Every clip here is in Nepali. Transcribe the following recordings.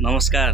नमस्कार।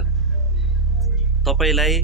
तपाईलाई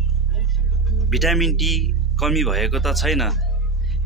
भिटामिन डी कमी भएको त छैन?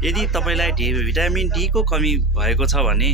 यदि तपाईलाई भिटामिन डी को कमी भएको छ भने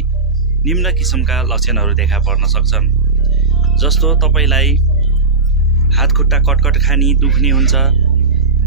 निम्न किसिमका लक्षणहरू देखा पर्न सक्छन्। जस्तो तपाईलाई हात खुट्टा कटकट खानी दुख्ने हुन्छ,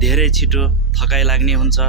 धेरै छिटो थकाइ लाग्ने हुन्छ,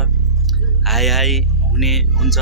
हाई हाई हुने हुन्छ,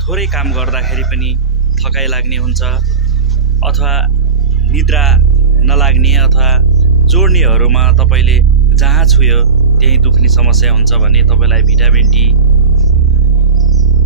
थोरै काम गर्दाखेरि पनि थकाइ लाग्ने हुन्छ, अथवा निद्रा नलाग्ने अथवा जोड्नेहरूमा तपाईले जहाँ छुयो त्यही दुख्ने समस्या हुन्छ भने तपाईलाई भिटामिन डी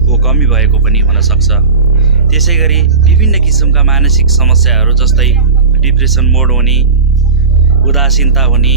को कमी भएको पनि हुन सक्छ। त्यसैगरी विभिन्न किसिमका मानसिक समस्याहरू जस्तै डिप्रेसन मोड हुने, उदासीनता हुने,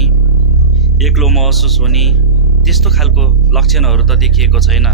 एक्लो महसुस हुने, त्यस्तो खालको लक्षणहरू त देखिएको छैन।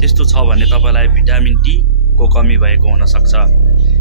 त्यस्तो छ भने तपाईलाई भिटामिन डी को कमी भएको हुन सक्छ।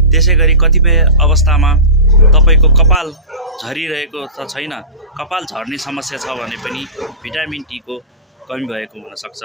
त्यसैगरी कतिपय अवस्थामा तपाईको कपाल झरिरहेको त छैन, कपाल झर्ने समस्या छ भने पनि भिटामिन डी को कमी भएको हुन सक्छ।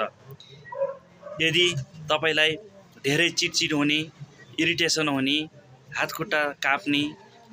यदि तपाईलाई धेरै चिडचिड हुने, इरिटेसन हुने, हात खुट्टा काप्ने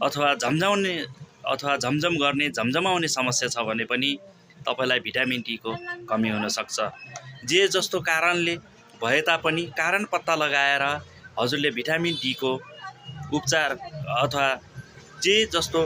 अथवा झमझमाउने अथवा झमझम गर्ने, झमझमाउने समस्या छ भने पनि तपाईलाई भिटामिन डी को कमी हुन सक्छ। जे जस्तो कारणले भए तापनि कारण पत्ता लगाएर हजुरले भिटामिन डी को उपचार अथवा जे जस्तो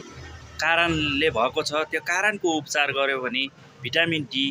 कारणले भएको छ त्यो कारणको उपचार गर्यो भने भिटामिन डी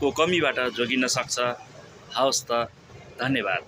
को कमीबाट जोगिन सक्छ। हवस् त, धन्यवाद।